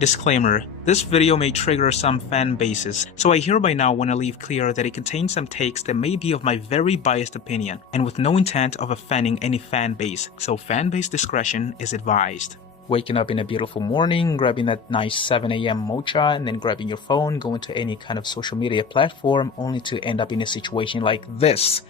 Disclaimer: this video may trigger some fan bases, so I hereby now want to leave clear that it contains some takes that may be of my very biased opinion, and with no intent of offending any fan base, so fan base discretion is advised. Waking up in a beautiful morning, grabbing that nice 7 a.m. mocha, and then grabbing your phone, going to any kind of social media platform, only to end up in a situation like this.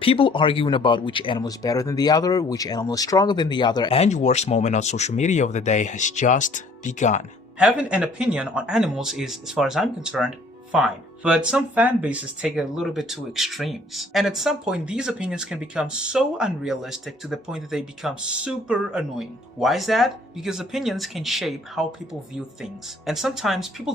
People arguing about which animal is better than the other, which animal is stronger than the other, and your worst moment on social media of the day has just begun. Having an opinion on animals is, as far as I'm concerned, fine. But some fan bases take it a little bit to extremes. And at some point, these opinions can become so unrealistic to the point that they become super annoying. Why is that? Because opinions can shape how people view things. And sometimes people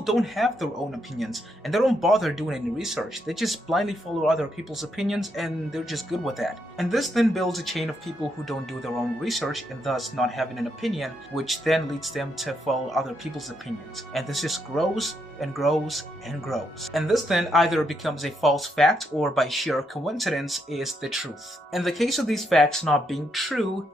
don't have their own opinions, and they don't bother doing any research. They just blindly follow other people's opinions, and they're just good with that. And this then builds a chain of people who don't do their own research, and thus not having an opinion, which then leads them to follow other people's opinions. And this just grows and grows and grows. And this then either becomes a false fact or by sheer coincidence is the truth. And the case of these facts not being true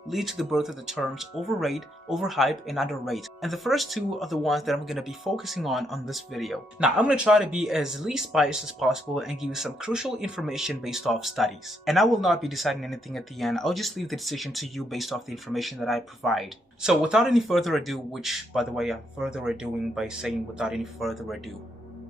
leads to the birth of the terms overrate, overhype, and underrate. And the first two are the ones that I'm going to be focusing on this video. Now, I'm going to try to be as least biased as possible and give you some crucial information based off studies. And I will not be deciding anything at the end. I'll just leave the decision to you based off the information that I provide. So without any further ado, which by the way I'm further adoing by saying without any further ado.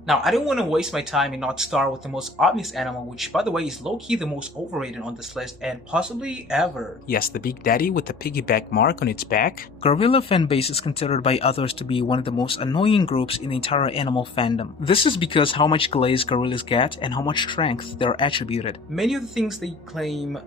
Now, I don't want to waste my time and not start with the most obvious animal, which by the way is low-key the most overrated on this list and possibly ever. Yes, the big daddy with the piggyback mark on its back. Gorilla fan base is considered by others to be one of the most annoying groups in the entire animal fandom. This is because how much glaze gorillas get and how much strength they're attributed. Many of the things they claim,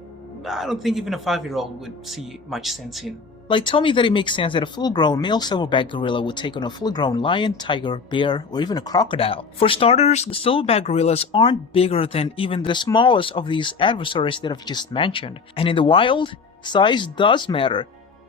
I don't think even a 5-year-old would see much sense in. Like, tell me that it makes sense that a full-grown male silverback gorilla would take on a full-grown lion, tiger, bear, or even a crocodile. For starters, silverback gorillas aren't bigger than even the smallest of these adversaries that I've just mentioned. And in the wild, size does matter.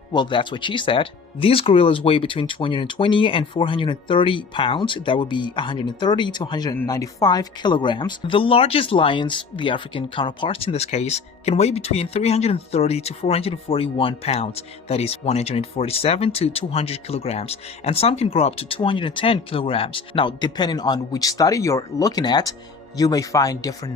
Well, that's what she said. These gorillas weigh between 220 and 430 pounds, that would be 130 to 195 kilograms. The largest lions, the African counterparts in this case, can weigh between 330 to 441 pounds, that is 147 to 200 kilograms, and some can grow up to 210 kilograms. Now, depending on which study you're looking at, you may find different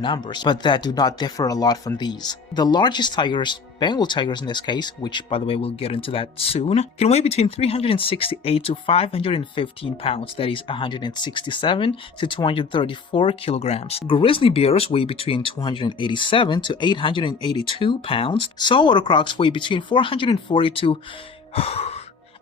numbers, but that do not differ a lot from these. The largest tigers, Bengal tigers in this case, which by the way we'll get into that soon, can weigh between 368 to 515 pounds, that is 167 to 234 kilograms. Grizzly bears weigh between 287 to 882 pounds. Saltwater crocs weigh between 440 to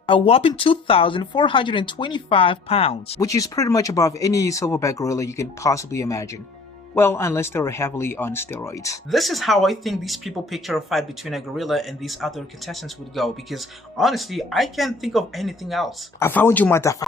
a whopping 2,425 pounds, which is pretty much above any silverback gorilla you can possibly imagine. Well, unless they're heavily on steroids. This is how I think these people picture a fight between a gorilla and these other contestants would go, because honestly, I can't think of anything else. I found you, motherfucker.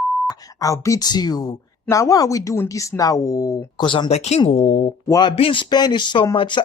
I'll beat you. Now, why are we doing this now? Cause I'm the king. Well, I've been spending so much.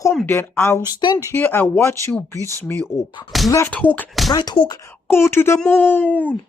Come then, I'll stand here and watch you beat me up. Left hook, right hook, go to the moon.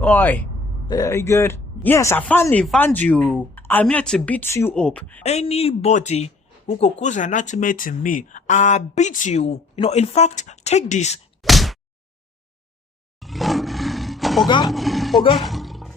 Oi, are you good? Yes, I finally found you. I'm here to beat you up. Anybody who could cause an ultimate to me, I'll beat you. You know, in fact, take this. Oga,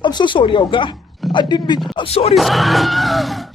I'm so sorry, Oga. I didn't mean. I'm sorry. I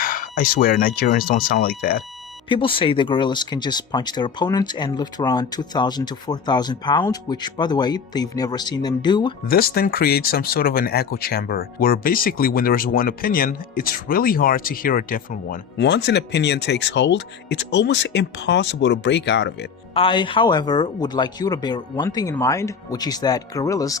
swear, Nigerians don't sound like that. People say the gorillas can just punch their opponents and lift around 2,000 to 4,000 pounds, which, by the way, they've never seen them do. This then creates some sort of an echo chamber, where basically when there's one opinion, it's really hard to hear a different one. Once an opinion takes hold, it's almost impossible to break out of it. I, however, would like you to bear one thing in mind, which is that gorillas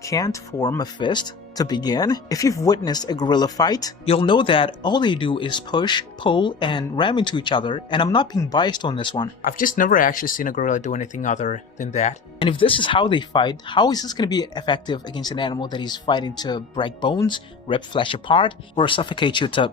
can't form a fist. To begin, if you've witnessed a gorilla fight, you'll know that all they do is push, pull, and ram into each other, and I'm not being biased on this one. I've just never actually seen a gorilla do anything other than that. And if this is how they fight, how is this going to be effective against an animal that is fighting to break bones, rip flesh apart, or suffocate you to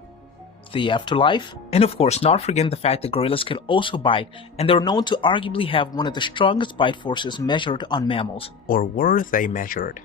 the afterlife? And of course, not forgetting the fact that gorillas can also bite, and they're known to arguably have one of the strongest bite forces measured on mammals. Or were they measured?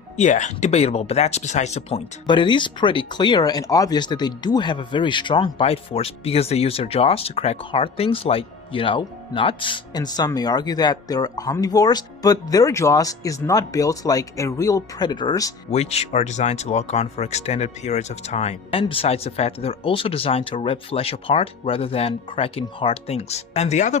Yeah, debatable, but that's besides the point. But it is pretty clear and obvious that they do have a very strong bite force because they use their jaws to crack hard things like nuts. And some may argue that they're omnivores, but their jaws is not built like a real predator's, which are designed to lock on for extended periods of time. And besides the fact that they're also designed to rip flesh apart rather than cracking hard things. And the other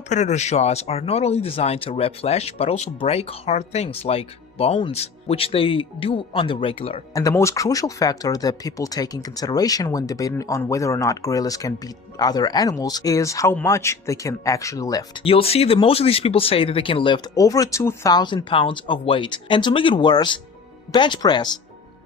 predator's jaws are not only designed to rip flesh, but also break hard things like bones, which they do on the regular. And the most crucial factor that people take in consideration when debating on whether or not gorillas can beat other animals is how much they can actually lift. You'll see that most of these people say that they can lift over 2,000 pounds of weight. And to make it worse, bench press.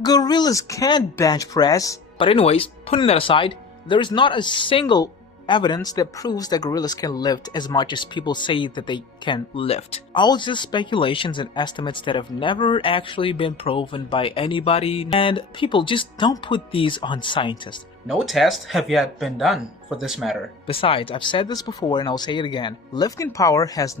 Gorillas can't bench press. But anyways, putting that aside, there is not a single evidence that proves that gorillas can lift as much as people say that they can lift. All just speculations and estimates that have never actually been proven by anybody, and people just don't put these on scientists. No tests have yet been done for this matter. Besides, I've said this before and I'll say it again, lifting power has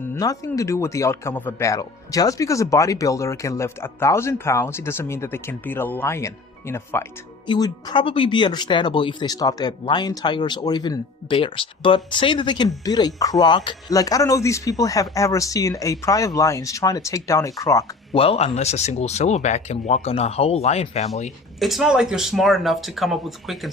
nothing to do with the outcome of a battle. Just because a bodybuilder can lift 1,000 pounds, it doesn't mean that they can beat a lion in a fight. It would probably be understandable if they stopped at lion, tigers, or even bears. But saying that they can beat a croc, like I don't know if these people have ever seen a pride of lions trying to take down a croc. Well, unless a single silverback can walk on a whole lion family. It's not like they're smart enough to come up with quick and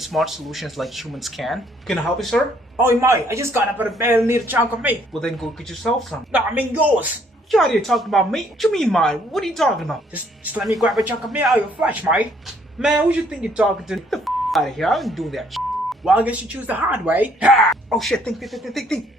smart solutions like humans can. Can I help you, sir? Oh, mate, I just got up out of bed and need a chunk of meat. Well, then go get yourself some. No, I mean yours. You out here talking about meat? What you mean mine? What are you talking about? Just let me grab a chunk of meat out of your flesh, mate. Man, who you think you're talking to? Get the out of here. I don't do that shit. Well, I guess you choose the hard way. Ha! Oh shit, think.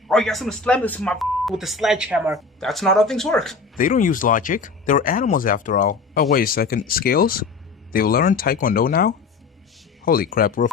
Oh, yes, I'm gonna slam this in my with the sledgehammer. That's not how things work. They don't use logic. They're animals after all. Oh, wait a second. Scales? They learn Taekwondo now? Holy crap, we're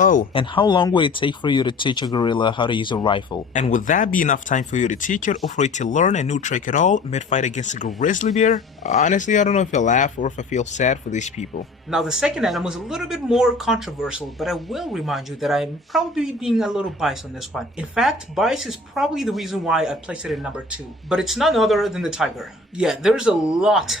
Oh, and how long would it take for you to teach a gorilla how to use a rifle? And would that be enough time for you to teach it or for it to learn a new trick at all mid-fight against a grizzly bear? Honestly, I don't know if I laugh or if I feel sad for these people. Now, the second animal is a little bit more controversial, but I will remind you that I'm probably being a little biased on this one. In fact, bias is probably the reason why I placed it at number 2. But it's none other than the tiger. Yeah, there's a lot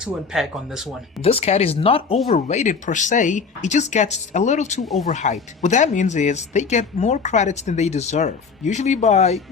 to unpack on this one. This cat is not overrated per se, it just gets a little too overhyped. What that means is they get more credits than they deserve, usually by,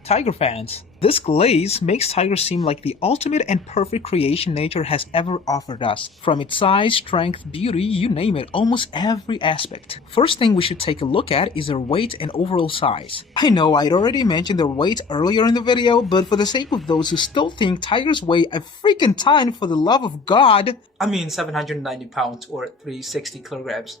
tiger fans. This glaze makes tiger seem like the ultimate and perfect creation nature has ever offered us. From its size, strength, beauty, you name it, almost every aspect. First thing we should take a look at is their weight and overall size. I know I'd already mentioned their weight earlier in the video, but for the sake of those who still think tigers weigh a freaking ton, for the love of God, I mean 790 pounds or 360 kilograms.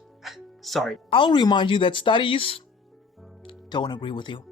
Sorry. I'll remind you that studies don't agree with you,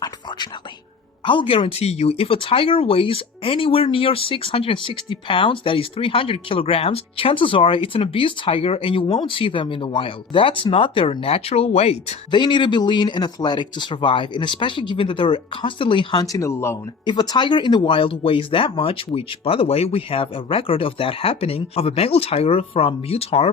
unfortunately. I'll guarantee you, if a tiger weighs anywhere near 660 pounds, that is 300 kilograms, chances are it's an obese tiger and you won't see them in the wild. That's not their natural weight. They need to be lean and athletic to survive, and especially given that they're constantly hunting alone. If a tiger in the wild weighs that much, which by the way, we have a record of that happening, of a Bengal tiger from Uttar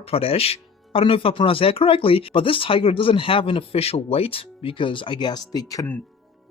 Pradesh, I don't know if I pronounced that correctly, but this tiger doesn't have an official weight because I guess they couldn't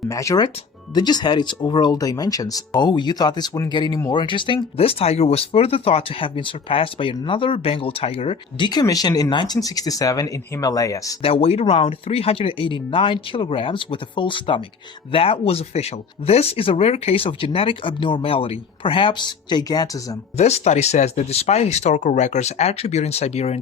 measure it. They just had its overall dimensions. Oh, you thought this wouldn't get any more interesting? This tiger was further thought to have been surpassed by another Bengal tiger, decommissioned in 1967 in Himalayas, that weighed around 389 kilograms with a full stomach. That was official. This is a rare case of genetic abnormality, perhaps gigantism. This study says that despite historical records attributing Siberian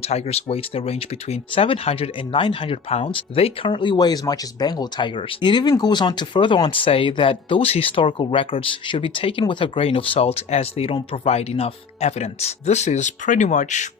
tigers weights that range between 700 and 900 pounds, they currently weigh as much as Bengal tigers. It even goes on to further say that those historical records should be taken with a grain of salt as they don't provide enough evidence. This is pretty much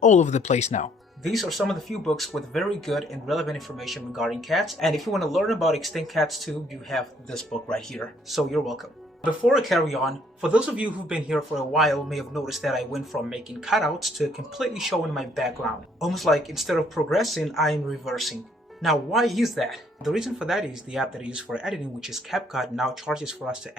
all over the place now. These are some of the few books with very good and relevant information regarding cats, and if you want to learn about extinct cats too, you have this book right here, so you're welcome. Before I carry on, for those of you who've been here for a while may have noticed that I went from making cutouts to completely showing my background. Almost like instead of progressing, I'm reversing. Now, why is that? The reason for that is the app that I use for editing, which is CapCut, now charges for us to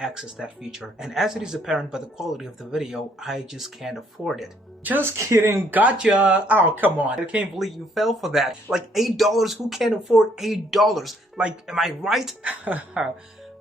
access that feature. And as it is apparent by the quality of the video, I just can't afford it. Just kidding, gotcha! Oh, come on, I can't believe you fell for that. Like $8, who can't afford $8? Like, am I right?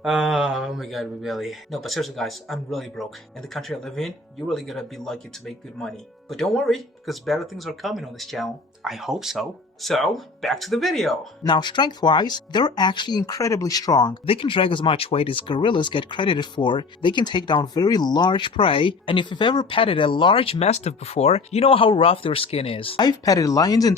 Oh my god, really. No, but seriously guys, I'm really broke. In the country I live in, you really gotta be lucky to make good money. But don't worry, because better things are coming on this channel. I hope so. So, back to the video. Now, strength-wise, they're actually incredibly strong. They can drag as much weight as gorillas get credited for, they can take down very large prey, and if you've ever petted a large mastiff before, you know how rough their skin is. I've petted lions and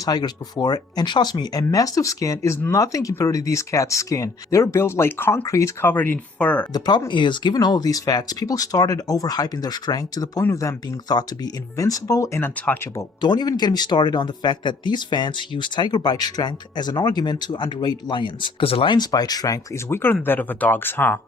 tigers before, and trust me, a mastiff skin is nothing compared to these cats' skin. They're built like concrete covered in fur. The problem is, given all of these facts, people started overhyping their strength to the point of them being thought to be invincible and untouchable. Don't even get me started on the fact that these fans use tiger bite strength as an argument to underrate lions, because a lion's bite strength is weaker than that of a dog's, huh?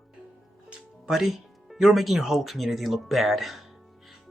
Buddy, you're making your whole community look bad.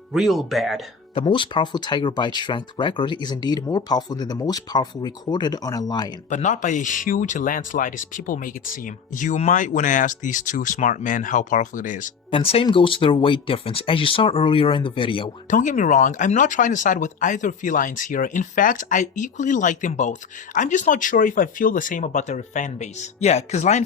Real bad. The most powerful tiger bite strength record is indeed more powerful than the most powerful recorded on a lion, but not by a huge landslide as people make it seem. You might want to ask these two smart men how powerful it is. And same goes to their weight difference, as you saw earlier in the video. Don't get me wrong, I'm not trying to side with either felines here. In fact, I equally like them both. I'm just not sure if I feel the same about their fan base. Yeah, cause lion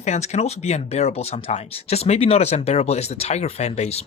fans can also be unbearable sometimes. Just maybe not as unbearable as the tiger fan base.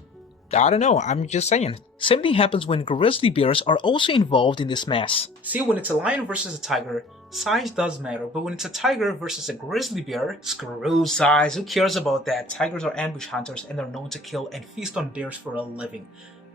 I don't know, I'm just saying. Same thing happens when grizzly bears are also involved in this mess. See, when it's a lion versus a tiger, size does matter, but when it's a tiger versus a grizzly bear, screw size, who cares about that? Tigers are ambush hunters and they're known to kill and feast on bears for a living.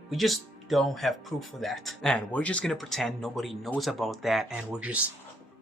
We just don't have proof for that. And we're just gonna pretend nobody knows about that and we're just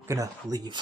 gonna leave.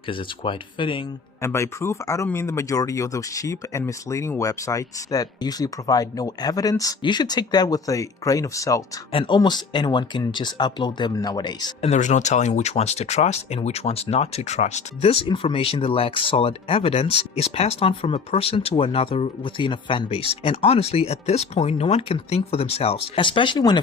Because it's quite fitting. And by proof, I don't mean the majority of those cheap and misleading websites that usually provide no evidence. You should take that with a grain of salt. And almost anyone can just upload them nowadays. And there's no telling which ones to trust and which ones not to trust. This information that lacks solid evidence is passed on from a person to another within a fan base. And honestly, at this point, no one can think for themselves. Especially when a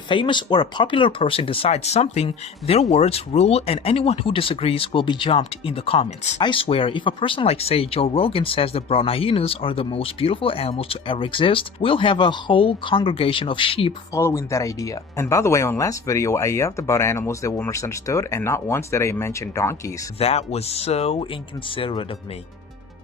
famous or a popular person decides something, their words rule and anyone who disagrees will be jumped in the comments. I swear, if a person like say Joe Rogan says that brown hyenas are the most beautiful animals to ever exist, we'll have a whole congregation of sheep following that idea. And by the way, on last video, I yapped about animals that were misunderstood, and not once did I mention donkeys. That was so inconsiderate of me.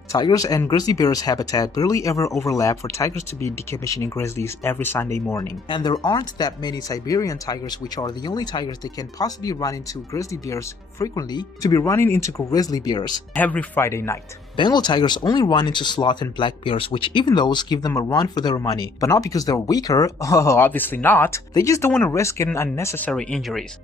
Tigers and grizzly bears' habitat barely ever overlap for tigers to be decommissioning grizzlies every Sunday morning. And there aren't that many Siberian tigers, which are the only tigers that can possibly run into grizzly bears frequently, to be running into grizzly bears every Friday night. Bengal tigers only run into sloth and black bears, which even those give them a run for their money, but not because they're weaker, obviously not, they just don't want to risk getting unnecessary injuries,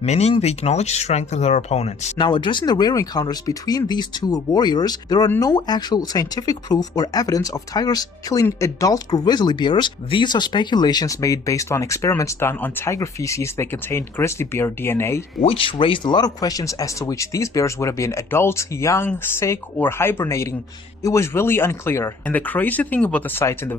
meaning they acknowledge the strength of their opponents. Now, addressing the rare encounters between these two warriors, there are no actual scientific proof or evidence of tigers killing adult grizzly bears. These are speculations made based on experiments done on tiger feces that contained grizzly bear DNA, which raised a lot of questions as to which these bears would have been adult, young, sick, or hibernating. It was really unclear. And the crazy thing about the sites and the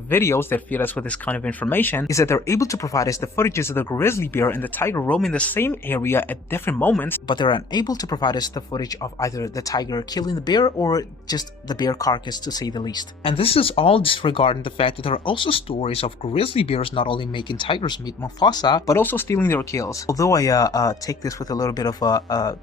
videos that feed us with this kind of information is that they're able to provide us the footages of the grizzly bear and the tiger roaming the same area at different moments, but they're unable to provide us the footage of either the tiger killing the bear or just the bear carcass, to say the least. And this is all disregarding the fact that there are also stories of grizzly bears not only making tigers meet Mufasa, but also stealing their kills. Although I take this with a little bit of a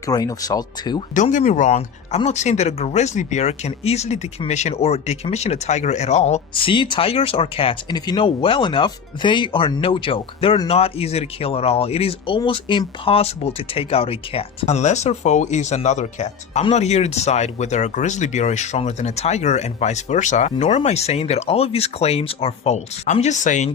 grain of salt too. Don't get me wrong, I'm not saying that a grizzly bear can easily decommission a tiger at all. See, tigers are cats, and if you know well enough, they are no joke. They're not easy to kill at all. It is almost impossible to take out a cat, unless their foe is another cat. I'm not here to decide whether a grizzly bear is stronger than a tiger and vice versa, nor am I saying that all of these claims are false. I'm just saying,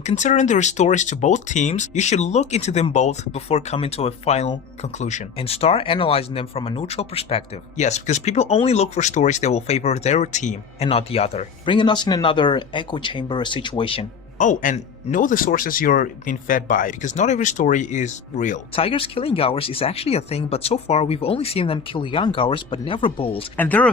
considering there are stories to both teams, you should look into them both before coming to a final conclusion, and start analyzing them from a neutral perspective. Yes, because people only look for stories that will favor their team and not the other, bringing us in another echo chamber situation. Oh, and know the sources you're being fed by, because not every story is real. Tigers killing gaurs is actually a thing, but so far we've only seen them kill young gaurs but never bulls, and there are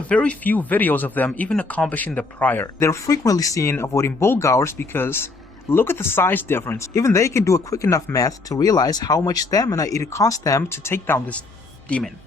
very few videos of them even accomplishing the prior. They're frequently seen avoiding bull gaurs because look at the size difference. Even they can do a quick enough math to realize how much stamina it cost them to take down this demon.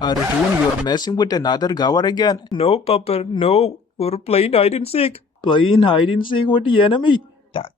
Arjun, you're messing with another gaur again. No, Papa, no. We're playing hide and seek. Playing hide and seek with the enemy.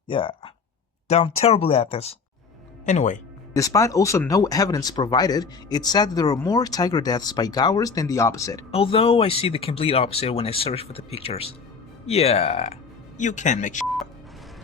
Yeah. I'm terrible at this. Anyway, despite also no evidence provided, it's said that there are more tiger deaths by gaurs than the opposite. Although I see the complete opposite when I search for the pictures. Yeah, you can make shit up.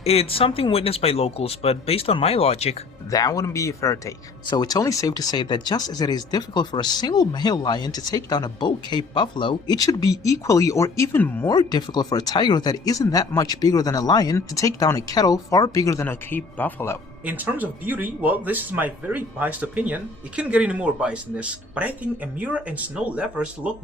It's something witnessed by locals, but based on my logic, that wouldn't be a fair take. So it's only safe to say that just as it is difficult for a single male lion to take down a bull-caped buffalo, it should be equally or even more difficult for a tiger that isn't that much bigger than a lion to take down a kettle far bigger than a caped buffalo. In terms of beauty, well, this is my very biased opinion. It couldn't get any more biased than this, but I think Emir and snow leopards look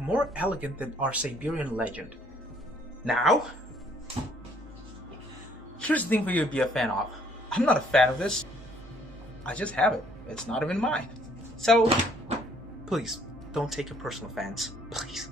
more elegant than our Siberian legend. Now, here's the thing for you to be a fan of. I'm not a fan of this. I just have it. It's not even mine. So, please, don't take it personal, fans. Please.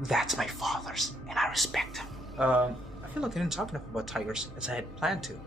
That's my father's, and I respect him. I feel like I didn't talk enough about tigers as I had planned to.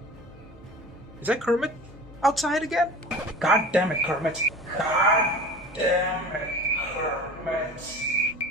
Is that Kermit? Outside again? God damn it, Kermit. God damn it, Kermit.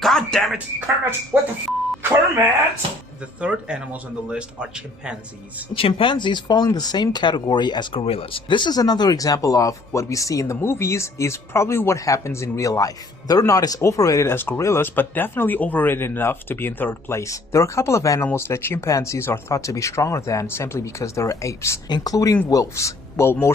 God damn it, Kermit! What the f***? Kermit! The third animals on the list are chimpanzees. Chimpanzees fall in the same category as gorillas. This is another example of what we see in the movies is probably what happens in real life. They're not as overrated as gorillas, but definitely overrated enough to be in third place. There are a couple of animals that chimpanzees are thought to be stronger than simply because they're apes, including wolves. Well, more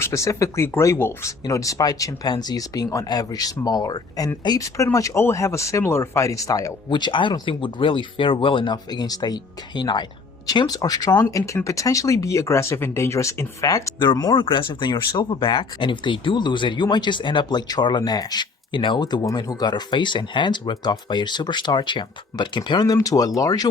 specifically, gray wolves, despite chimpanzees being on average smaller. And apes pretty much all have a similar fighting style, which I don't think would really fare well enough against a canine. Chimps are strong and can potentially be aggressive and dangerous. In fact, they're more aggressive than your silverback, and if they do lose it, you might just end up like Charla Nash. The woman who got her face and hands ripped off by a superstar chimp. But comparing them to a larger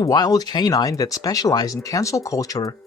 wild canine that specializes in cancel culture,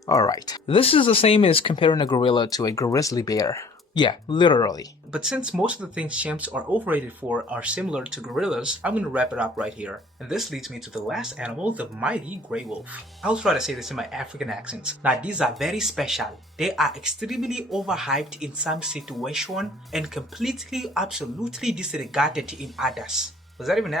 alright. This is the same as comparing a gorilla to a grizzly bear. Yeah, literally. But since most of the things chimps are overrated for are similar to gorillas, I'm gonna wrap it up right here. And this leads me to the last animal, the mighty grey wolf. I'll try to say this in my African accents. Now these are very special. They are extremely overhyped in some situation and completely, absolutely disregarded in others. Was that even an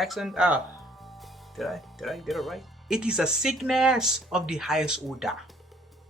accent? Did I get it right? It is a sickness of the highest order.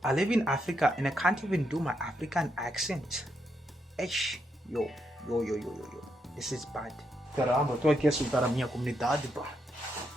I live in Africa and I can't even do my African accent. Eish, yo. This is bad. Caramba, eu tô aqui a soltar a minha comunidade, pá.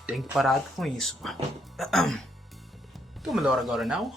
Tem que parar com isso, pá. Tô melhor agora, não?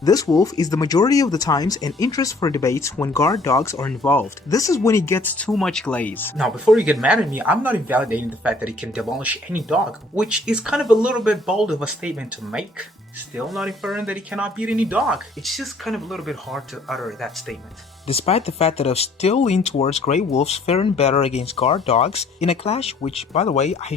This wolf is the majority of the times an interest for debates when guard dogs are involved. This is when it gets too much glaze. Now, before you get mad at me, I'm not invalidating the fact that it can demolish any dog, which is kind of a little bit bold of a statement to make. Still not inferring that he cannot beat any dog. It's just kind of a little bit hard to utter that statement. Despite the fact that I still lean towards grey wolves faring better against guard dogs, in a clash which, by the way, I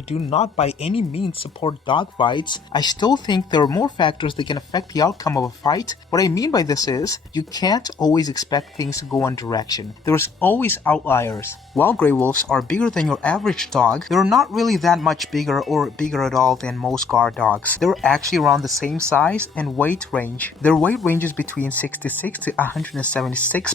do not by any means support dog fights, I still think there are more factors that can affect the outcome of a fight. What I mean by this is, you can't always expect things to go one direction. There's always outliers. While grey wolves are bigger than your average dog, they're not really that much bigger or bigger at all than most guard dogs. They're actually around the same size and weight range. Their weight ranges between 66 to 176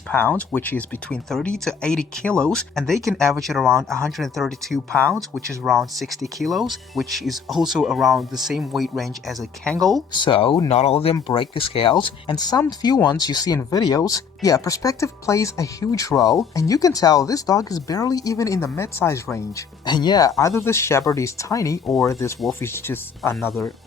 pounds, which is between 30 to 80 kilos, and they can average at around 132 pounds, which is around 60 kilos, which is also around the same weight range as a kangaroo. So, not all of them break the scales, and some few ones you see in videos, yeah, perspective plays a huge role, and you can tell this dog is barely even in the mid-size range. And yeah, either this shepherd is tiny or this wolf is just another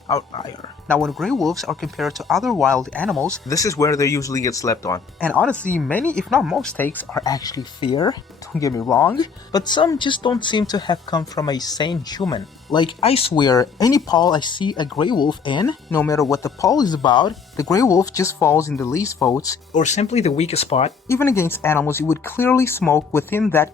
outlier. Now, when grey wolves are compared to other wild animals, this is where they usually get slept on. And honestly, many, if not most takes are actually fair, don't get me wrong, but some just don't seem to have come from a sane human. Like, I swear, any poll I see a grey wolf in, no matter what the poll is about, the grey wolf just falls in the least votes, or simply the weakest spot, even against animals you would clearly smoke within that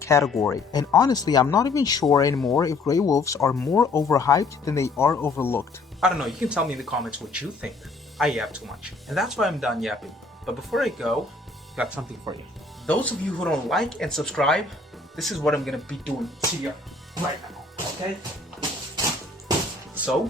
category. And honestly, I'm not even sure anymore if grey wolves are more overhyped than they are overlooked. I don't know, you can tell me in the comments what you think. I yap too much. And that's why I'm done yapping. But before I go, got something for you. Those of you who don't like and subscribe, this is what I'm gonna be doing to you right now, okay? So,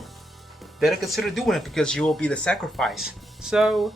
better consider doing it because you will be the sacrifice. So,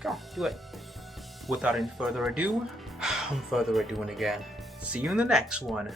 go on, do it. Without any further ado, I'm further adoing again. See you in the next one.